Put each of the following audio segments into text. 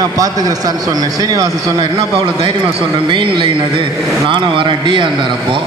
நான் பார்த்துக்கிறேன் சார் சொன்னேன். சீனிவாசன் சொன்னார், என்னப்பா அவ்வளோ தைரியமாக சொல்கிறேன், மெயின் லைன் அது, நானும் வரேன் டியா இருந்தார் அப்போது.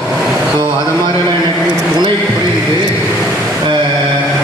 ஸோ அது மாதிரிலாம் எனக்கு துணை புரிந்து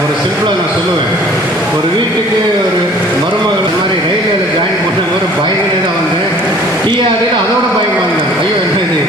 ஒரு சிம்பிளாக நான் சொல்லுவேன், ஒரு வீட்டுக்கு ஒரு மருமகள் மாதிரி ரயில்வேல ஜாயின் பண்ண ஒரு பயங்களே தான் வந்தேன். டிஆரில் அதோட பயமாக இருந்தேன். ஐயோ என்னது,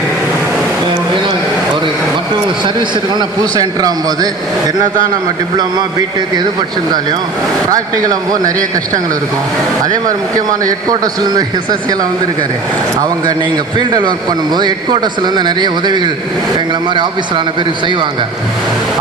ஏன்னா ஒரு மற்றவங்க சர்வீஸ் இருக்கணும். நான் புதுசாக என்ட்ரு ஆகும்போது என்ன தான் நம்ம டிப்ளமா பிடெக் எது படிச்சிருந்தாலையும் ப்ராக்டிக்கல் ஆகும்போது நிறைய கஷ்டங்கள் இருக்கும். அதே மாதிரி முக்கியமான ஹெட் குவார்ட்டர்ஸ்லேருந்து எஸ்எஸ்சியெல்லாம் வந்துருக்காரு. அவங்க நீங்கள் ஃபீல்டில் ஒர்க் பண்ணும்போது ஹெட் குவார்ட்டர்ஸ்லேருந்து நிறைய உதவிகள் எங்களை மாதிரி ஆஃபீஸரான பேருக்கு செய்வாங்க.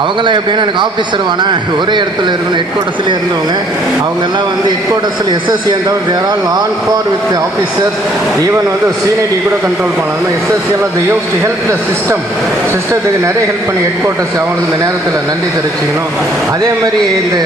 அவங்களாம் எப்படின்னா எனக்கு ஆஃபீஸர் வேணாம், ஒரே இடத்துல இருக்கணும், ஹெட் குவார்ட்டர்ஸ்லேயே இருந்தவங்க. அவங்கெல்லாம் வந்து ஹெட் குவார்ட்டர்ஸில் எஸ்எஸ்சி இருந்தாலும் they're all on par with officers. Even வந்து சீனியரிட்டி கூட கண்ட்ரோல் பண்ணலாம். எஸ்எஸ்சியெல்லாம் they use to help the சிஸ்டத்துக்கு நிறைய ஹெல்ப் பண்ணி ஹெட் குவார்ட்டர்ஸ் அவங்களுக்கு இந்த நேரத்தில் நன்றி தெரிவிச்சுக்கணும். அதே மாதிரி இந்த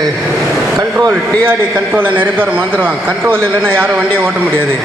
கண்ட்ரோல் டிஆர்டி கண்ட்ரோலில் நிறைய பேர் வந்துடுவாங்க. கண்ட்ரோல் இல்லைன்னா யாரும் வண்டியை ஓட்ட முடியாது.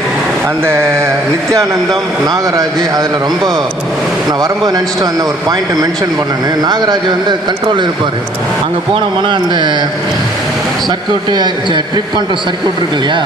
அந்த நித்யானந்தம் நாகராஜ் அதில் ரொம்ப நான் வரும்போது நினச்சிட்டு வந்த ஒரு பாயிண்ட்டை மென்ஷன் பண்ணேன்னு. நாகராஜ் வந்து கண்ட்ரோல் இருப்பார். அங்கே போனோம்னா அந்த சர்க்கியூட்டு ட்ரிப் பண்ணுற சர்க்கியூட் இருக்கு இல்லையா,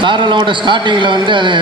சாரலோட ஸ்டார்டிங்கில் வந்து அது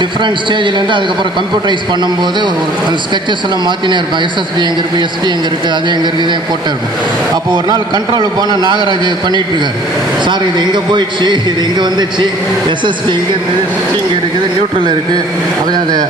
டிஃப்ரெண்ட் ஸ்டேஜில் அதுக்கப்புறம் கம்ப்யூட்டரைஸ் பண்ணும்போது அந்த ஸ்கெச்சஸ் எல்லாம் மாற்றினே இருப்பேன். எஸ்எஸ்பி எங்கே இருக்குது, எஸ்பி எங்கே இருக்குது, அது எங்கே இருக்குது, இதே போட்டு இருக்கும். அப்போது ஒரு நாள் கண்ட்ரோலுக்கு போனால் நாகராஜ் பண்ணிகிட்ருக்காரு, சார் இது இங்கே போயிடுச்சு, இது இங்கே வந்துடுச்சு, எஸ்எஸ்பி இங்கே இருக்குது, இங்கே இருக்குது, நியூட்ரல் இருக்குது. அப்படி அதை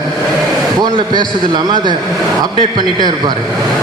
ஃபோனில் பேசுறது இல்லாமல் அதை அப்டேட் பண்ணிகிட்டே இருப்பார்.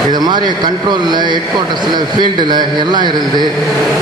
இது மாதிரி கண்ட்ரோலில் ஹெட் குவார்ட்டர்ஸில் ஃபீல்டில் எல்லாம் இருந்து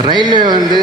ரயில்வே வந்து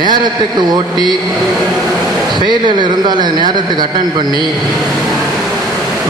நேரத்துக்கு ஓட்டி ஃபெயிலில் இருந்தாலும் நேரத்துக்கு அட்டன் பண்ணி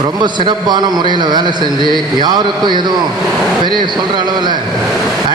ரொம்ப சிறப்பான முறையில் வேலை செஞ்சு யாருக்கும் எதுவும் பெரிய சொல்கிற அளவில்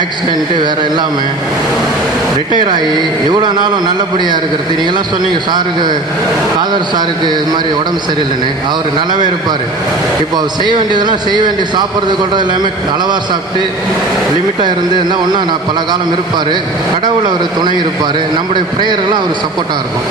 ஆக்சிடெண்ட்டு வேறு இல்லாமல் ரிட்டையர் ஆகி இவ்வளோ நாளும் நல்லபடியாக இருக்கிறது. நீங்கள்லாம் சொன்னீங்க சாருக்கு, காதர் சாருக்கு இது மாதிரி உடம்பு சரியில்லைன்னு. அவர் நல்லாவே இருப்பார். இப்போ அவர் செய்ய வேண்டியதெல்லாம் செய்ய வேண்டிய சாப்பிட்றது கொள்றது எல்லாமே அளவாக சாப்பிட்டு லிமிட்டாக இருந்து இருந்தால் ஒன்றும் நான் பல காலம் இருப்பார். கடவுள் அவர் துணை இருப்பார். நம்முடைய ப்ரேயர்லாம் அவர் சப்போர்ட்டாக இருக்கும்.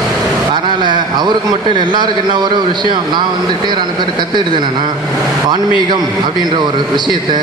அதனால் அவருக்கு மட்டும் இல்லை, எல்லாருக்கும் என்ன ஒரு விஷயம் நான் வந்து டீரான பேர் கற்றுக்கிட்டு என்னென்னா, ஆன்மீகம் அப்படின்ற ஒரு விஷயத்தை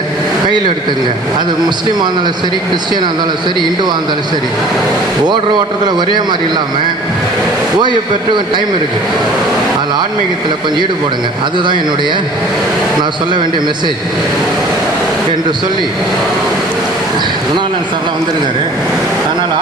கையில் எடுத்துங்க. அது முஸ்லீமாக இருந்தாலும் சரி, கிறிஸ்டியனாக இருந்தாலும் சரி, இந்துவாக இருந்தாலும் சரி, ஓடுற ஓட்டத்தில் ஒரே மாதிரி இல்லாமல் ஓய்வு பெற்று டைம் இருக்குது, அதில் ஆன்மீகத்தில் கொஞ்சம் ஈடுபடுங்க. அதுதான் என்னுடைய நான் சொல்ல வேண்டிய மெசேஜ் என்று சொல்லி குணானந்த் சார்லாம் வந்திருக்காரு. அதனால்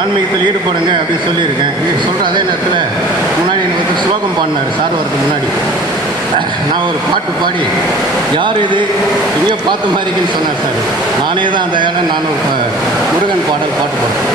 ஆன்மீகத்தில் ஈடுபடுங்க அப்படின்னு சொல்லியிருக்கேன். சொல்கிற அதே நேரத்தில் முன்னாடி எனக்கு வந்து ஸ்லோகம் பாடினார் சார் வரதுக்கு முன்னாடி. நான் ஒரு பாட்டு பாடி, யார் இது எங்கேயோ பார்த்த மாதிரிக்குன்னு சொன்னார் சார். நானே தான் அந்த இடம், நான் ஒரு முருகன் பாடல் பாட்டு பாடுறேன்.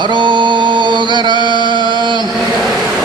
அரோகரா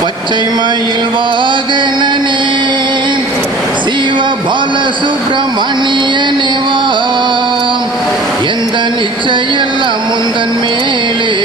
பச்சை மயில் வாகனனே சிவ பால சுப்பிரமணியனேவா, எந்த நிச்சயெல்லாம் முந்தன் மேலே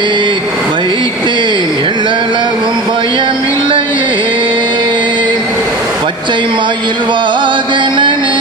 வைத்தேன், எள்ளளவும் பயமில்லையே. பச்சை மயில் வாகனனே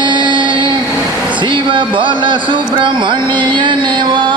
சிவ பால சுப்பிரமணியனேவா,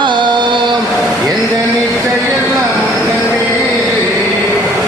எந்த நிச்சயெல்லாம் முந்தன் மேலே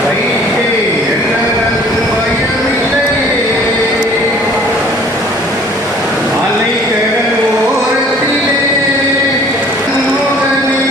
வைத்தேன், எள்ளளவும் பயமில்லையே. அலைக்கடல் ஓரத்திலே மோகனே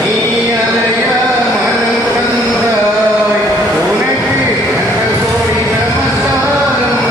நீ அலையா மனம் தந்தாய், உனக்கு அந்த கோடி நமஸ்காரம்.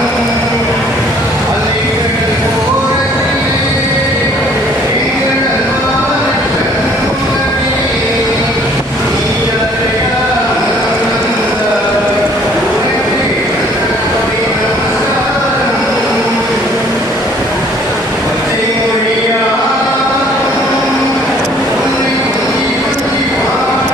அலைக்கடல் ஓரத்திலே எங்கள்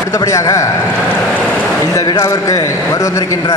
அடுத்தபடியாக இந்த விழாவிற்கு வருவந்திருக்கின்ற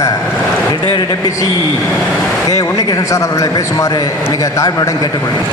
retired deputy K Unnikrishnan sir அவர்களை பேசுமாறு மிக தாழ்மையுடன் கேட்டுக்கொள்கிறேன்.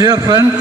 Dear friends,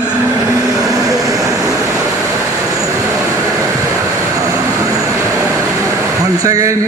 once again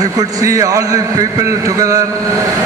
I could see all the people together.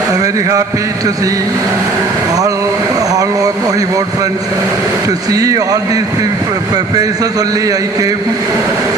I'm very happy to see all of my old friends. To see all these faces only I came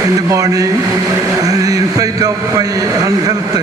in the morning, and in spite of my unhealth,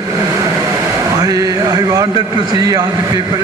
I wanted to see all the people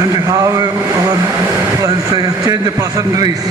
and have our exchange pleasantries.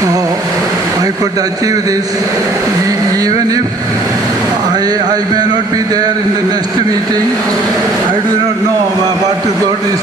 So I could achieve this even if I may not be there in the next meeting. I do not know what God is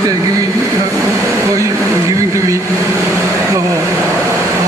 giving to me. So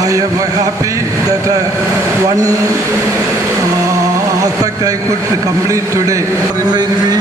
I am happy that one aspect I could complete today. Remind me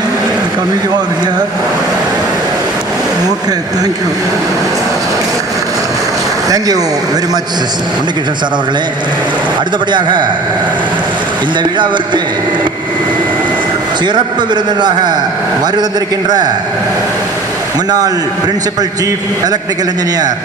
coming over here. Okay, thank you. Thank you very much Unnikrishnan sir அவர்களே. அடுத்தபடியாக இந்த விழாவிற்கு சிறப்பு விருந்தினராக வருவந்திருக்கின்ற முன்னாள் principal chief electrical engineer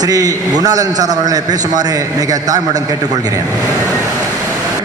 Shri Gunalan sir அவர்களை பேசுமாறு மிக தாழ்மையுடன் கேட்டுக்கொள்கிறேன்.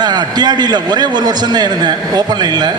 நான் டிஆர்டியில் ஒரே ஒரு வருஷம்தான் இருந்தேன் ஓப்பன் லைனில்.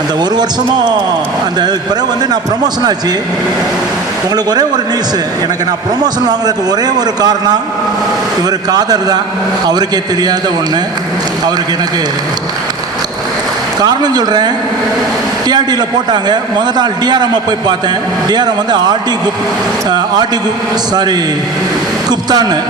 அந்த ஒரு வருஷமும் அந்த பிறகு வந்து நான் ப்ரொமோஷன் ஆச்சு. உங்களுக்கு ஒரே ஒரு நியூஸு, எனக்கு நான் ப்ரொமோஷன் வாங்குறதுக்கு ஒரே ஒரு காரணம் இவர் காதர் தான். அவருக்கே தெரியாத ஒன்று. அவருக்கு எனக்கு காரணம் சொல்கிறேன். டிஆர்டியில் போட்டாங்க. முதல் நாள் டிஆர்எம்மை போய் பார்த்தேன். டிஆர்எம் வந்து குப்தான்னு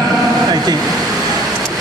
ஐ திங்க்.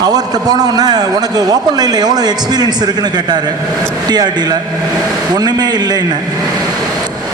அவர்கிட்ட போனவுடனே உனக்கு ஓப்பன் லைனில் எவ்வளோ எக்ஸ்பீரியன்ஸ் இருக்குதுன்னு கேட்டார். டிஆர்டியில் ஒன்றுமே இல்லைன்னு.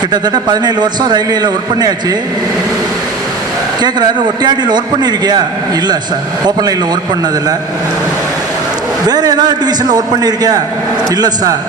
கிட்டத்தட்ட 17 வருஷம் ரயில்வேயில் ஒர்க் பண்ணியாச்சு. கேட்குறாரு, ஒரு டிஆர்டியில் ஒர்க் பண்ணியிருக்கியா? இல்லை சார், ஓப்பன் லைனில் ஒர்க் பண்ணதில்லை. வேறு ஏதாவது டிவிஷனில் ஒர்க் பண்ணியிருக்கியா? இல்லை சார்.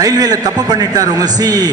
ரயில்வேயில் தப்பு பண்ணிட்டார் உங்கள் சிஇ,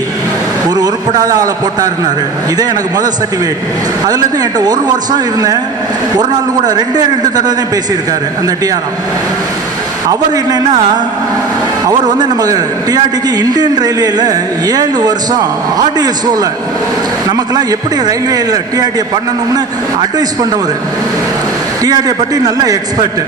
ஒரு உருப்படாத ஆளை போட்டாருன்னாரு. இதே எனக்கு முதல் சர்டிஃபிகேட். அதுலேருந்து என்கிட்ட ஒரு வருஷம் இருந்தேன். ஒரு நாள் கூட 2 தடவை தான் பேசியிருக்காரு அந்த டிஆர்எம். அவர் என்னென்னா, அவர் வந்து நமக்கு டிஆர்டிக்கு இந்தியன் ரயில்வேயில் 7 வருஷம் ஆர்டிஓ ஷோவில் நமக்கெல்லாம் எப்படி ரயில்வேயில் டிஆர்டியை பண்ணணும்னு அட்வைஸ் பண்ணவர். டிஆர்டியை பற்றி நல்ல எக்ஸ்பர்ட்டு.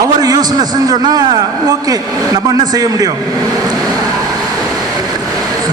அவர் யூஸ்லெஸ்ன்னு சொன்னால் ஓகே, நம்ம என்ன செய்ய முடியும்.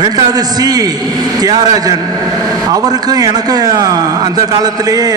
2வது தியாகராஜன். அவருக்கும் எனக்கும் அந்த காலத்திலேயே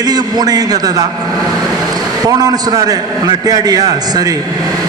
எலியும் பூனையும் கதை தான். போனோன்னு சொன்னார், உனக்கு டிஆர்டியா? சரி,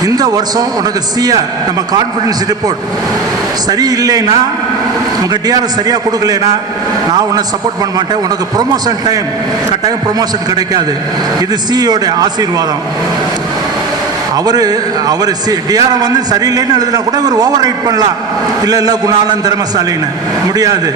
இந்த வருஷம் உனக்கு சிஆர் நம்ம கான்ஃபிடன்ஸ் ரிப்போர்ட் சரி இல்லைன்னா, உங்கள் டிஆர்எஸ் சரியாக கொடுக்கலைன்னா நான் உன்னை சப்போர்ட் பண்ண மாட்டேன். உனக்கு ப்ரொமோஷன் டைம் கட்டாயம் ப்ரொமோஷன் கிடைக்காது. இது சிஇயோட ஆசீர்வாதம். அவர் டிஆர்எம் வந்து சரியில்லைன்னு எழுதினா கூட இவர் ஓவர் ரைட் பண்ணலாம். இல்லை குணாலன் திறமைசாலின்னு முடியாது.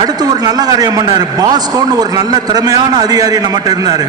அடுத்து ஒரு நல்ல காரியம் பண்ணார். பாஸ்கோன்னு ஒரு நல்ல திறமையான அதிகாரி நம்மகிட்ட இருந்தார்.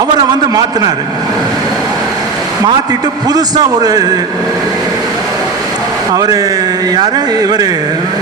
அவரை வந்து மாற்றினார். மாற்றிட்டு புதுசாக ஒரு அவர் யார், இவர்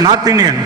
நார்த் இந்தியன்,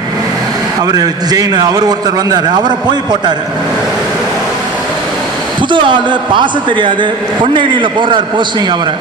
அவர் ஜெயின், அவர் ஒருத்தர் வந்தார். அவரை போய் போட்டார். புது ஆள், பாச தெரியாது, பொன்னேரியில் போடுறார் போஸ்டிங். அவரை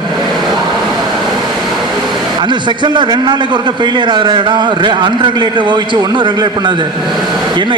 அந்த செக்ஷனில் 2 நாளைக்கு ஒருக்க ஃபெயிலியர் ஆகிற இடம் அன்ரெகுலேட்டர் ஓவிச்சு ஒன்றும் ரெகுலேட் பண்ணாது.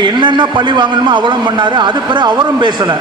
என்னென்ன பழி வாங்கணுமோ அவ்வளோ பண்ணார். அது பிறகு அவரும் பேசலை.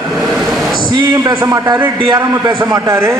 சியும் பேச மாட்டார், டிஆர்எம்மும் பேச மாட்டார்.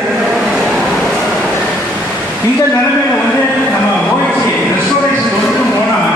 இந்த நிலைமையில் வந்து நம்ம ஓவிச்சு ரெஸ்டோரேஷன் ஒன்று போனால்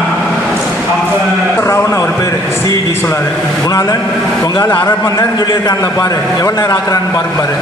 அப்போ ராவன் அவர் பேர் சிஇடி சொல்லாரு, குணாலன் உங்களால் 1/2 மணி நேரம் சொல்லியிருக்கான்ல பாரு, எவ்வளோ நேரம் ஆக்குறான்னு பாரு.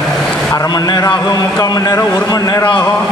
1/2 மணி நேரம் ஆகும், 3/4 மணி நேரம், 1 மணி நேரம் ஆகும்.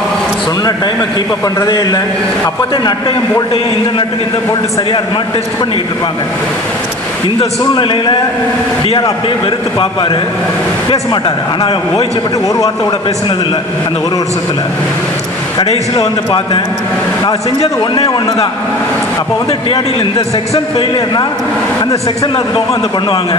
சொன்ன டைமை கீப்பப் பண்ணுறதே இல்லை. அப்போதே நட்டையும் போல்ட்டையும் இந்த நட்டுக்கு இந்த போல்ட்டு சரியாக இருக்குமா டெஸ்ட் பண்ணிக்கிட்டு இருப்பாங்க. இந்த சூழ்நிலையில் டிஆர் அப்படியே வெறுத்து பார்ப்பார், பேச மாட்டார். ஆனால் ஓய்ச்சை பற்றி ஒரு வார்த்தை கூட பேசினதில்லை அந்த ஒரு வருஷத்தில். கடைசியில் வந்து பார்த்தேன், நான் செஞ்சது ஒன்று தான். அப்போ வந்து டிஆர்டியில் இந்த செக்ஷன் ஃபெயிலியர்னால் அந்த செக்ஷனில் இருக்கவங்க வந்து பண்ணுவாங்க,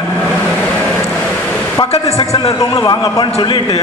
பக்கத்து செக்ஷனில் இருக்கவங்களும் வாங்கப்பான்னு சொல்லிட்டு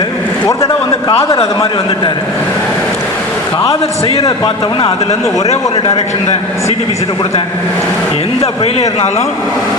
ஒரு தடவை வந்து காதர் அது மாதிரி வந்துட்டார். காதர் செய்கிறத பார்த்தோம்னா அதுலேருந்து ஒரே ஒரு டைரக்ஷன் தான் சிடிபிசிட்ட கொடுத்தேன். எந்த ஃபெயிலியர்னாலும்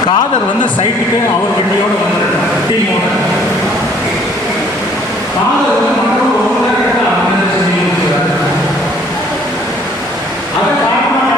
காதர் வந்து சைட்டுக்கு அவர் வண்டியோடு வந்துடுறேன் டீமோட. காதர் வந்து மற்றொரு ஒரு டைரக்டர் சொல்லி கொடுத்துருக்காரு. அதை காரணமாக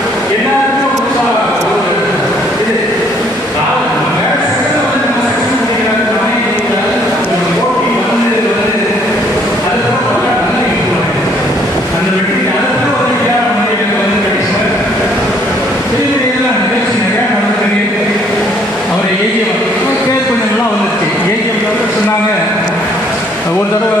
ஒரு தடவை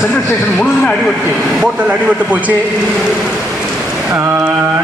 சென்ட்ரல் ஸ்டேஷன் முழுதுமே அடிபட்டு ஹோட்டல் அடிபட்டு போச்சு.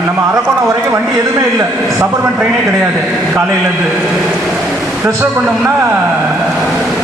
நம்ம அரக்கோணம் வரைக்கும் வண்டி எதுவுமே இல்லை, சபர்பன் ட்ரெயினே கிடையாது. காலையிலேருந்து ரிசர்வ் பண்ணோம்னா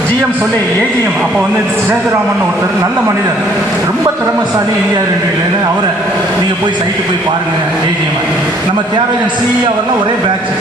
ஜிஎம் சொல்லி ஏஜிஎம் அப்போ வந்து சேதுராமன் ஒருத்தர் நல்ல மனிதர், ரொம்ப திறமைசாலி இந்தியா ரெண்டு அவரை நீங்கள் போய் சைட்டு போய் பாருங்கள் ஏஜிஎம். நம்ம தியாகராஜன் சிஇ அவர்லாம் ஒரே பேட்ச்.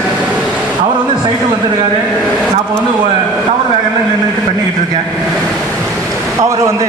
அவர் வந்து சைட்டுக்கு வந்துருக்காரு. நான் இப்போ வந்து டவர் வேகனில் நின்றுட்டு பண்ணிக்கிட்டு இருக்கேன். அவர் வந்து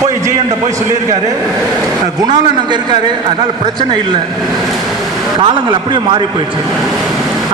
போய் ஜிஎன்ட்ட போய் சொல்லியிருக்காரு, குணாலன் அங்கே இருக்கார், அதனால் பிரச்சனை இல்லை. காலங்கள் அப்படியே மாறி போயிடுச்சு.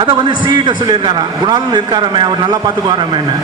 அதை வந்து சிஇட்ட சொல்லியிருக்காராம், குணாலன் இருக்காராமே, அவர் நல்லா பார்த்துக்குவாராமேன்னு.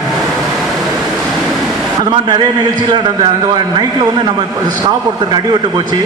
அது மாதிரி நிறைய நிகழ்ச்சிகள் நடந்த அந்த நைட்டில் வந்து நம்ம ஸ்டாப் ஒருத்தருக்கு அடிபட்டு போச்சு.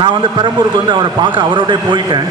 நான் வந்து பெரம்பூருக்கு வந்து அவரை பார்க்க அவரோடய போயிட்டேன்.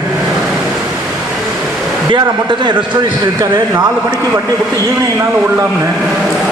டிஆர்எம் மட்டும் தான் ரெஸ்டாரேஷன் இருக்காரு. 4 மணிக்கு வண்டி கொடுத்து ஈவினிங்னால விடலாம்னு.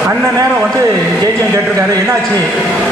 அந்த நேரம் வந்து ஏஜிஎம் கேட்டிருக்காரு, என்னாச்சு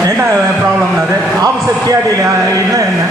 என்ன ப்ராப்ளம்னாரு. ஆஃபீஸர் கேடியில் என்ன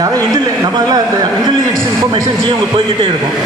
யாரும் நம்மளால் அந்த இன்டெலிஜென்ஸ் இன்ஃபர்மேஷன் ஜிஎம்க்கு போய்கிட்டே இருக்கும்.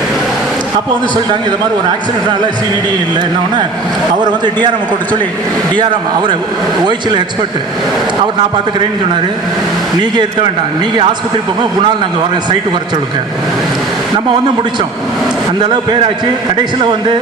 அப்போ வந்து சொல்லிட்டாங்க, இது மாதிரி ஒரு ஆக்சிடென்ட்னால சிவிடி இல்லை என்னன்னா அவர் வந்து டிஆர்எம் கூட்ட சொல்லி, டிஆர்எம் அவர் ஓய்ச்சியில் எக்ஸ்பர்ட்டு, அவர் நான் பார்த்துக்கிறேன்னு சொன்னார். நீங்கள் இருக்க வேண்டாம், நீங்கள் ஆஸ்பத்திரி போங்க, குணால் நாங்கள் வரேன் சைட்டு வர சொல்லுங்க. நம்ம வந்து முடித்தோம். அந்தளவு பேராச்சு. கடைசியில் வந்து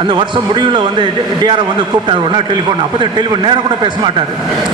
அந்த வருஷம் முடிவில் வந்து டிஆர்எம் வந்து கூப்பிட்டார் ஒன்றா டெலிஃபோன். அப்போ தான் டெலிஃபோன் நேரம் கூட பேச மாட்டார்.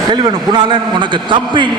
டெலிஃபோன், குணாலன் உனக்கு தம்பிங்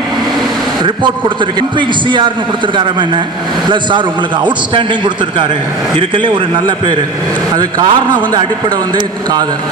ரிப்போர்ட் கொடுத்துருக்கு, தம்பிங் சிஆர்னு கொடுத்துருக்காரமே என்ன ப்ளஸ் சார் உங்களுக்கு அவுட்ஸ்டாண்டிங் கொடுத்துருக்காரு. இருக்கலே ஒரு நல்ல பேர். அது காரணம் வந்து அடிப்படை வந்து காதல்.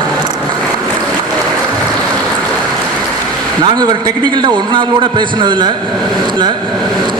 நாங்கள் இவர் டெக்னிக்கல்கிட்ட ஒரு நாள் கூட பேசினதில்ல இல்லை.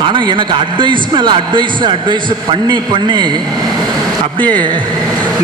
ஆனால் எனக்கு அட்வைஸ் மேலே அட்வைஸ் பண்ணி அப்படியே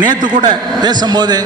நேற்று கூட பேசும்போது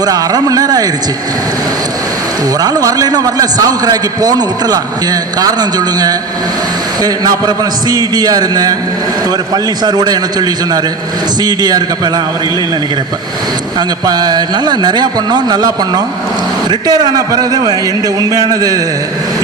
ஒரு அரை மணி நேரம் ஆயிடுச்சு. ஒரு ஆள் வரலைன்னா வரல, சாவுக்கிராக்கி போன்னு விட்டுறலாம். காரணம் சொல்லுங்கள். நான் அப்புறம் சிடியாக இருந்தேன். ஒரு பழனி சார் கூட என்ன சொல்லி சொன்னார், சிடியாக இருக்கப்பெல்லாம் அவர் இல்லைன்னு நினைக்கிறப்ப அங்கே நல்லா நிறையா நல்லா பண்ணோம். ரிட்டையர் ஆன பிறகு என் உண்மையானது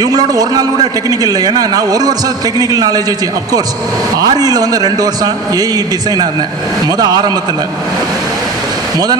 இவங்களோட ஒரு நாள் கூட டெக்னிக்கல் இல்லை. ஏன்னா நான் 1 வருஷம் டெக்னிக்கல் நாலேஜ் வச்சு, அஃப்கோர்ஸ் ஆர்இயில் வந்து 2 வருஷம் ஏஇ டிசைனாக இருந்தேன். ஆரம்பத்தில்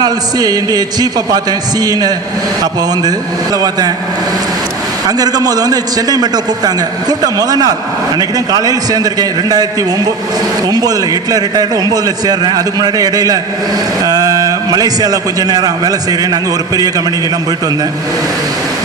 நாள் சீஃபை பார்த்தேன், சிஇன்னு அப்போ வந்து பார்த்தேன். அங்கே இருக்கும்போது வந்து சென்னை மெட்ரோ கூப்பிட்ட நாள் அன்றைக்கி தான் காலையில் சேர்ந்துருக்கேன். 2009 8 ரிட்டையர்டு 9 சேர்றேன். அதுக்கு முன்னாடி இடையில மலேசியாவில் கொஞ்சம் நேரம் வேலை செய்கிறேன். நாங்கள் ஒரு பெரிய கம்பெனிக்கெல்லாம் போயிட்டு வந்தேன்.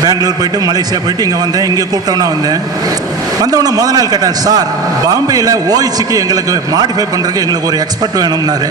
பெங்களூர் போயிட்டு மலேசியா போயிட்டு இங்கே வந்தேன். இங்கே கூப்பிட்டோன்னா வந்தவொடனே நாள் கேட்டேன், சார் பாம்பேயில் ஓய்ச்சிக்கு எங்களுக்கு மாடிஃபை பண்ணுறதுக்கு எங்களுக்கு ஒரு எக்ஸ்பர்ட் வேணும்னாரு.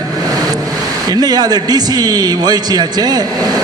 என்னையா அது டிசி ஓய்ச்சி ஆச்சு,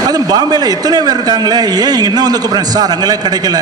அதுவும் பாம்பேயில் எத்தனை பேர் இருக்காங்களே, ஏன் இங்கே இன்னும் வந்து கூப்பிட்றேன் சார் அங்கெல்லாம் கிடைக்கல.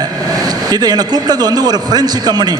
இது என்னை கூப்பிட்டது வந்து ஒரு ஃப்ரெஞ்சு கம்பெனி.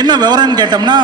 என்ன விவரம்னு கேட்டோம்னா,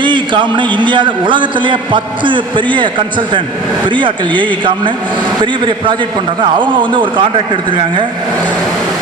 ஏஇ காம்னு இந்தியாவில் உலகத்திலேயே 10 பெரிய கன்சல்டன்ட் பெரிய ஆட்கள் ஏஇ காம்னு பெரிய ப்ராஜெக்ட் பண்ணுறாங்க. அவங்க வந்து ஒரு கான்ட்ராக்ட் எடுத்திருக்காங்க,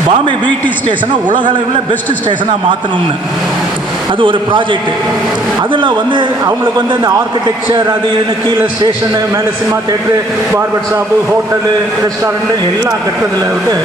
பாம்பே பிடி ஸ்டேஷனை உலக அளவில் பெஸ்ட்டு ஸ்டேஷனாக மாற்றணும்னு. அது ஒரு ப்ராஜெக்ட்டு. அதில் வந்து அவங்களுக்கு வந்து இந்த ஆர்கிடெக்சர் அது இதுன்னு கீழே ஸ்டேஷனு மேலே cinema theatre barber shop hotel restaurant எல்லாம் கட்டுறதுல வந்து.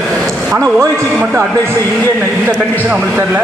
ஆனால் ஓய்ச்சிக்கு மட்டும் அட்வைஸ் இந்தியன் இந்த கண்டிஷன் அவங்களுக்கு தெரில,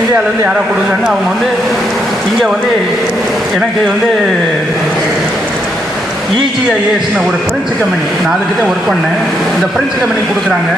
இந்தியாவிலேருந்து யாராவது கொடுக்குறாங்க. அவங்க வந்து இங்கே வந்து எனக்கு வந்து இஜிஐஎஸ்னு ஒரு ஃப்ரெஞ்சு கம்பெனி, நான் அதுக்கிட்ட ஒர்க் பண்ணேன். இந்த ஃப்ரெஞ்சு கம்பெனி கொடுக்குறாங்க.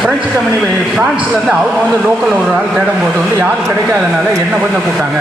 ஃப்ரெஞ்சு கம்பெனி ஃப்ரான்ஸ்லேருந்து அவங்க வந்து லோக்கல் ஒரு ஆள் தேடும்போது வந்து யாரும் கிடைக்காதனால என்ன பண்ண கூப்பிட்டாங்க.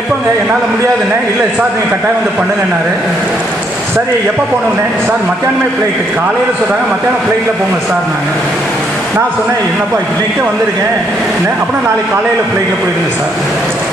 எப்போங்க என்னால் முடியாதுன்னு, இல்லை சார் நீங்கள் கட்டாயம் வந்து பண்ணுங்கன்னாரு. சரி எப்போ போகணுன்னு, சார் மத்தியானமே ஃப்ளைட்டு, காலையில் சொல்கிறாங்க மத்தியானம் ஃப்ளைட்டில் போங்க சார். நான் நான் சொன்னேன் என்னப்பா இன்றைக்கே வந்திருக்கேன் என்ன அப்படின்னா நாளைக்கு காலையில் ஃப்ளைட்டில் போயிருங்க சார்.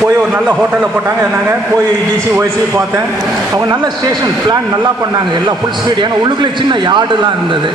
போய் ஒரு நல்ல ஹோட்டலில் போட்டாங்க. நாங்கள் போய் டிசி ஓய்சி பார்த்தேன். அவங்க நல்ல ஸ்டேஷன் பிளான் நல்லா பண்ணாங்க, எல்லாம் ஃபுல் ஸ்பீடு. ஏன்னா உள்ளுக்குள்ளே சின்ன யார்டுலாம் இருந்தது,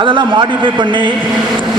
அதெல்லாம் மாடிஃபை பண்ணி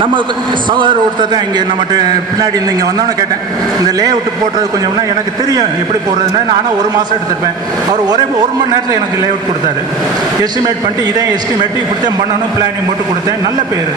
நம்ம சகோதரர் ஒருத்தர் தான் இங்கே நம்மகிட்ட பின்னாடி இங்கே வந்தோன்னே கேட்டேன், இந்த லே அவுட்டு போடுறது கொஞ்சம்னா எனக்கு தெரியும் எப்படி போடுறதுன்னா. நானும் 1 மாதம் எடுத்துருப்பேன். அவர் ஒரே 1 மணி நேரத்தில் எனக்கு லே அவுட் கொடுத்தாரு. எஸ்டிமேட் பண்ணிட்டு இதான் எஸ்டிமேட்டு இப்படி தான் பண்ணணும் பிளானிங் போட்டு கொடுத்தேன். நல்ல பேர்.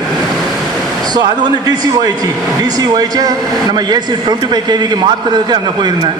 ஸோ அது வந்து டிசிஓஹெச் நம்ம ஏசி 25 kVக்கு மாற்றுறதுக்கு அங்கே போயிருந்தேன்.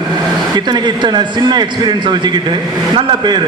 இத்தனை சின்ன எக்ஸ்பீரியன்ஸை வச்சுக்கிட்டு நல்ல பேர்.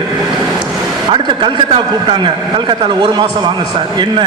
அடுத்து கல்கத்தா கூப்பிட்டாங்க. கல்கத்தாவில் 1 மாதம் வாங்க சார். என்ன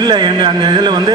இல்லை எங்கள் அங்கே இதில் வந்து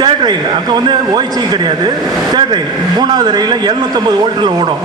3rd ரயில், அங்கே வந்து ஓய்ச்சி கிடையாது, 3rd ரயில் 3வது ரயிலில் 750 வோல்ட்டில் ஓடும்.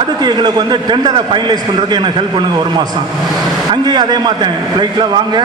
அதுக்கு எங்களுக்கு வந்து டெண்டரை ஃபைனலைஸ் பண்ணுறதுக்கு எனக்கு ஹெல்ப் பண்ணுங்கள் 1 மாதம். அங்கேயும் அதே மாற்றேன், ஃப்ளைட்டில் வாங்க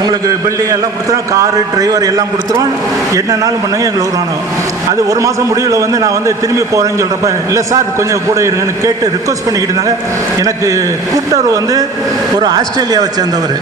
உங்களுக்கு பில்டிங் எல்லாம் கொடுத்துருவோம், காரு டிரைவர் எல்லாம் கொடுத்துருவோம், என்னன்னாலும் பண்ணுங்க எங்களுக்கு வரணும். அது 1 மாதம் முடிவில் வந்து நான் வந்து திரும்பி போகிறேன்னு சொல்கிறப்ப இல்லை சார் கொஞ்சம் கூட இருங்கன்னு கேட்டு ரிக்வஸ்ட் பண்ணிக்கிட்டு இருந்தாங்க. எனக்கு கூப்பிட்டவர் வந்து ஒரு ஆஸ்திரேலியாவை சேர்ந்தவர்.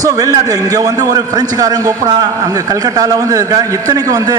ஸோ வெளிநாட்டு இங்கே வந்து ஒரு ஃப்ரெஞ்சுக்காரன் கூப்பிட்றான், அங்கே கல்கட்டாவில் வந்து இருக்கேன். இத்தனைக்கு வந்து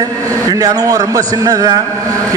ரெண்டு அனுபவம் ரொம்ப சின்னது தான்.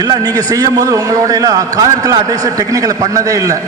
எல்லாம் நீங்கள் செய்யும் போது உங்களோட எல்லாம் காலத்தில் அட்வைஸர் டெக்னிக்கலை பண்ணதே இல்லை.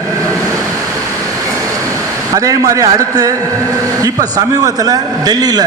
அதே மாதிரி அடுத்து இப்போ சமீபத்தில் டெல்லியில்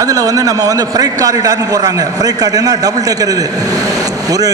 அதில் வந்து நம்ம வந்து ஃப்ரைட் காரிடார்னு போடுறாங்க. ஃப்ரைட் காரிடார்னா டபுள் டெக்கர், இது ஒரு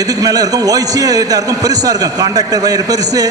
இதுக்கு மேலே இருக்கும், ஓய்சியே இதாக இருக்கும், பெருசாக இருக்கும், கான்ட்ராக்டர் வயர் பெருசு,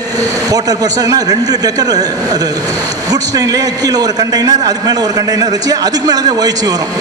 ஹோட்டல் பெருசாகனா 2 டெக்கர். அது குட்ஸ் ட்ரெயின்லேயே கீழே ஒரு கண்டெய்னர், அதுக்கு மேலே ஒரு கண்டெய்னர் வச்சு அதுக்கு மேலே தான் ஓய்ச்சி வரும்.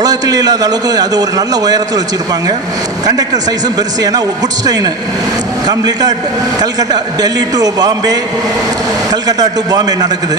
உலகத்தில் இல்லாத அளவுக்கு அது ஒரு நல்ல உயரத்தில் வச்சுருப்பாங்க. கண்டக்டர் சைஸும் பெருசு, ஏன்னா குட்ஸ் ட்ரெயின் கம்ப்ளீட்டாக கல்கட்டா டெல்லி டு பாம்பே, கல்கட்டா டு பாம்பே நடக்குது.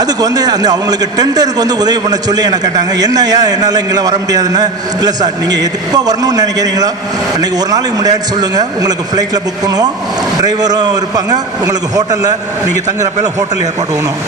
அதுக்கு வந்து அந்த அவங்களுக்கு டெண்டருக்கு வந்து உதவி பண்ண சொல்லி என்னை கேட்டாங்க, என்னையா என்னால் இங்கே வர முடியாதுன்னு. இல்லை சார் நீங்கள் எப்போ வரணும்னு நினைக்கிறீங்களோ அன்றைக்கி ஒரு நாளைக்கு முன்னாடி சொல்லுங்கள், உங்களுக்கு ஃப்ளைட்டில் புக் பண்ணுவோம், டிரைவரும் இருப்பாங்க, உங்களுக்கு ஹோட்டலில் நீங்கள் தங்குறப்பையில் ஹோட்டல் ஏற்பாடு பண்ணணும்.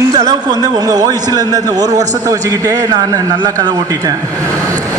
இந்த அளவுக்கு வந்து உங்கள் ஓய்ஸில் இருந்த இந்த 1 வருஷத்தை வச்சுக்கிட்டே நான் நல்லா கதை ஓட்டிட்டேன்.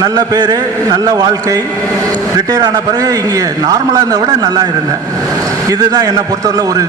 நல்ல பேர், நல்ல வாழ்க்கை. ரிட்டையர் ஆன பிறகு இங்கே நார்மலாக இருந்ததை விட நல்லா இருந்தேன். இதுதான் என்னை பொறுத்தவரையில் ஒரு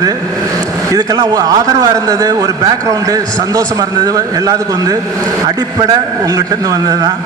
இதுக்கெல்லாம் ஆதரவாக இருந்தது, ஒரு பேக்ரவுண்டு சந்தோஷமாக இருந்தது. எல்லாத்துக்கும் வந்து அடிப்படை உங்கள்கிட்டருந்து வந்தது தான்.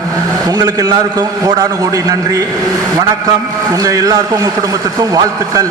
உங்களுக்கு எல்லாருக்கும் கோடானு கோடி நன்றி, வணக்கம். உங்கள் எல்லாருக்கும் உங்கள் குடும்பத்திற்கும் வாழ்த்துக்கள்.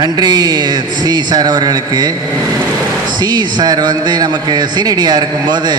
நன்றி சி சார் அவர்களுக்கு. சி சார் வந்து நமக்கு சீனியடியாக இருக்கும்போது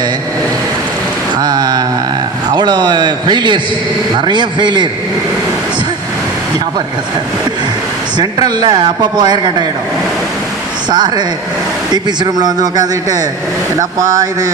அவ்வளோ ஃபெயிலியர்ஸ், நிறைய ஃபெயிலியர் ஞாபகம் இருக்கா சார்? சென்ட்ரலில் அப்பப்போ ஒயர் கட் ஆகிடும். சாரு டிபிசி ரூமில் வந்து உட்காந்துக்கிட்டு என்னப்பா இது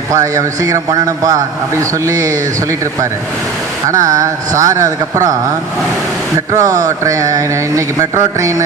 இப்போ சீக்கிரம் பண்ணணும்ப்பா அப்படின்னு சொல்லிகிட்டு இருப்பார். ஆனால் சார் அதுக்கப்புறம் இன்றைக்கி மெட்ரோ ட்ரெயின்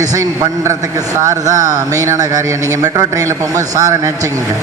டிசைன் பண்ணுறதுக்கு சார் தான் மெயினான காரியம். நீங்கள் மெட்ரோ ட்ரெயினில் போகும்போது சாரை நினச்சிங்க,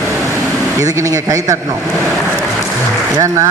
இதுக்கு நீங்கள் கை தட்டணும். ஏன்னா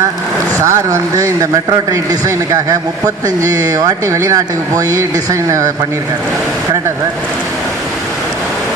சார் வந்து இந்த மெட்ரோ ட்ரெயின் டிசைனுக்காக 35 வாட்டி வெளிநாட்டுக்கு போய் டிசைன் பண்ணியிருக்காரு. கரெக்டாக சார்?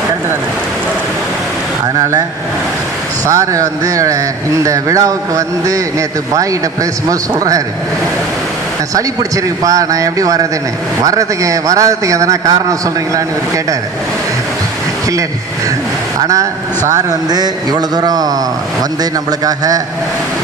கரெக்டு தானே? அதனால் சார் வந்து இந்த விழாவுக்கு வந்து நேற்று பாய்கிட்ட பேசும்போது சொல்கிறாரு, சளி பிடிச்சிருக்குப்பா நான் எப்படி வர்றதுன்னு. வராததுக்கு எதனா காரணம் சொல்கிறீங்களான்னு கேட்டார். இல்லை, ஆனால் சார் வந்து இவ்வளோ தூரம் வந்து நம்மளுக்காக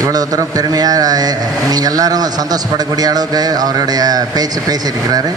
இவ்வளோ தூரம் பெருமையாக நீங்கள் எல்லோரும் சந்தோஷப்படக்கூடிய அளவுக்கு அவருடைய பேசியிருக்கிறாரு.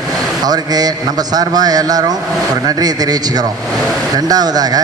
அவருக்கு நம்ம சார்பாக எல்லோரும் ஒரு நன்றியை தெரிவிச்சுக்கிறோம். ரெண்டாவதாக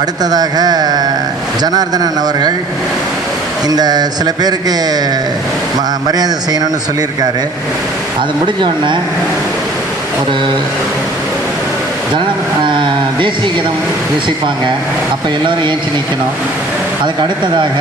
அடுத்ததாக ஜனார்தனன் அவர்கள் இந்த சில பேருக்கு மரியாதை செய்யணும்னு சொல்லியிருக்காரு. அது முடிஞ்சோடனே ஒரு தேசிய கீதம் இசைப்பாங்க. அப்போ எல்லோரும் ஏஞ்சி நிற்கணும். அதுக்கு அடுத்ததாக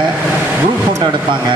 குரூப் ஃபோட்டோ எடுப்பாங்க.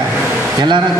எல்லோரும்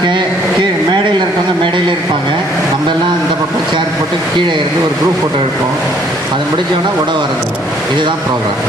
மேடையில் இருக்கவங்க மேடையில் இருப்பாங்க. நம்ம எல்லாம் இந்த பக்கம் சேர் போட்டு கீழே இருந்து ஒரு குரூப் ஃபோட்டோ எடுப்போம். அது முடிஞ்சோன்னா உட வரது. இதுதான் ப்ரோக்ராம்.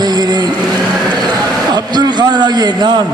செய்கிறேன். அப்துல் காதர் ஆகிய நான்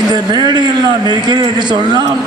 இந்த மேடையில் நான் இருக்கிறேன் என்று சொன்னால்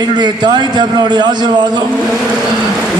என்னுடைய தாய் தகப்பனுடைய ஆசீர்வாதம்,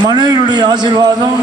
மனைவியுடைய ஆசீர்வாதம்,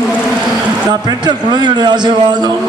நான் பெற்ற குழந்தைகளுடைய ஆசீர்வாதம்,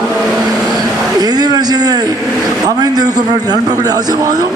எதிர்வரிசையிலே அமைந்திருக்கும் நண்பர்களுடைய ஆசீர்வாதம்,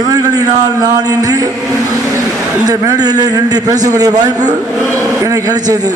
இவர்களினால் நான் இன்று இந்த மேடையிலே நின்று பேசக்கூடிய வாய்ப்பு எனக்கு கிடைச்சது.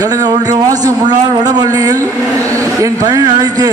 கடந்த 1 மாதத்துக்கு முன்னால் வடபள்ளியில் என் பையன் அழைத்து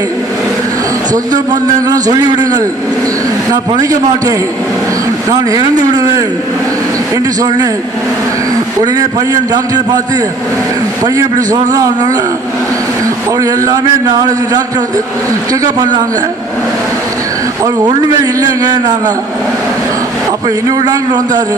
சொந்த பந்தங்களும் சொல்லிவிடுங்கள், நான் பிழைக்க மாட்டேன், நான் இறந்து விடுவேன் என்று சொன்னேன். உடனே பையன் டாக்டரை பார்த்து பையன் இப்படி சொல்கிறான் அதனால அவர் எல்லாமே 4 டாக்டர் வந்து செக்அப் பண்ணாங்க. அவர் ஒன்றுமே இல்லைங்க நாங்கள். அப்போ இன்னொரு டாக்டர் வந்தார்.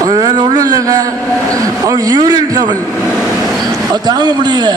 அவர் வேறு ஒன்றும் இல்லைங்க, அவர் யூரின் ட்ரபிள், அது தாங்க முடியல,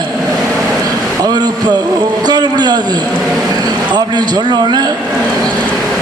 அவர் இப்போ உட்கார முடியாது அப்படின்னு சொன்னோடனே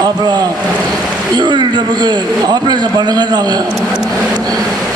அப்புறம் யூரின் ட்ரபுக்கு ஆப்ரேஷன் பண்ணுங்கன்னாங்க.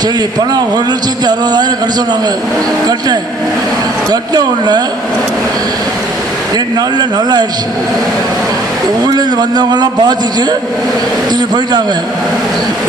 சரி பணம் 1,60,000 கட்ட சொன்னாங்க. கட்டின உடனே 2 நாளில் நல்லா ஆயிடுச்சு. ஊர்லேருந்து வந்தவங்கெல்லாம் பார்த்துட்டு திரும்பி போயிட்டாங்க.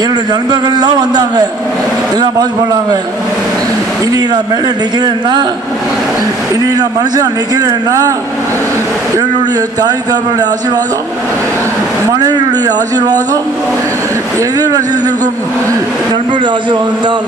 என்னுடைய நண்பர்கள்லாம் வந்தாங்க, எல்லாம் பார்த்து போனாங்க. இன்றைக்கி நான் மேலே நிற்கிறேன்னா, இன்றைக்கி நான் மனுஷன் நிற்கிறேன்னா என்னுடைய தாய் தகப்பனுடைய ஆசீர்வாதம், மனைவியுடைய ஆசீர்வாதம், எதிர்வரிசையில் இருக்கும் நண்பருடைய ஆசீர்வாதம் தான்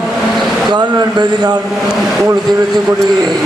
காரணம் என்பதை நான் உங்களுக்கு தெரிவித்துக் கொள்கிறேன்.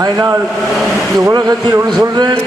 அதனால் இந்த உலகத்தில் ஒன்று சொல்கிறேன்,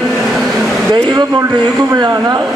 தெய்வம் ஒன்று இருக்குமையானால்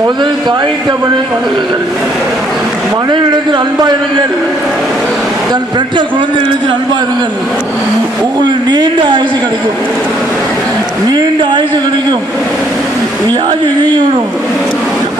முதல் தாய் தகப்பனை வணங்குங்கள், மனைவிடத்தில் அன்பாயிருங்கள், தன் பெற்ற குழந்தைகளிடத்தில் அன்பாயிருங்கள். உங்களுக்கு நீண்ட ஆயுசு கிடைக்கும், நீண்ட ஆயுசு கிடைக்கும். வியாதி நீங்கிவிடும்.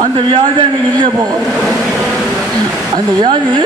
அந்த வியாதி எனக்கு இல்லையே போகும். அந்த வியாதி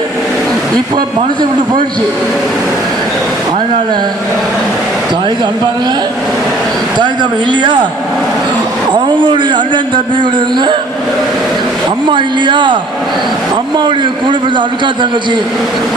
இப்போ மனசை விட்டு போயிடுச்சு. அதனால் தாய்க்கு அன்பாருங்க. தாய் தம்பி இல்லையா அவங்களுடைய அண்ணன் தம்பியோட இருங்க. அம்மா இல்லையா அம்மாவுடைய கூட பிறந்த அக்கா தங்கச்சி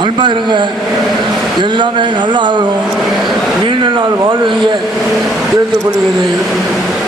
அன்பாக இருங்க. எல்லாமே நல்லா ஆகும். நீண்ட நாள் வாழ்வீங்க தெரிந்து கொள்கிறேன்.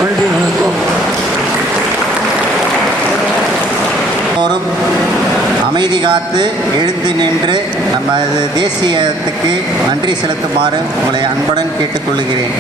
நன்றி, வணக்கம். அமைதி காத்து எழுந்து நின்று நம்ம தேசியத்துக்கு நன்றி செலுத்துமாறு உங்களை அன்புடன் கேட்டுக்கொள்கிறேன்.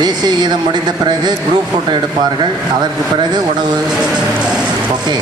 தேசிய கீதம் முடிந்த பிறகு குரூப் ஃபோட்டோ எடுப்பார்கள். அதற்கு பிறகு உணவு. ஓகே.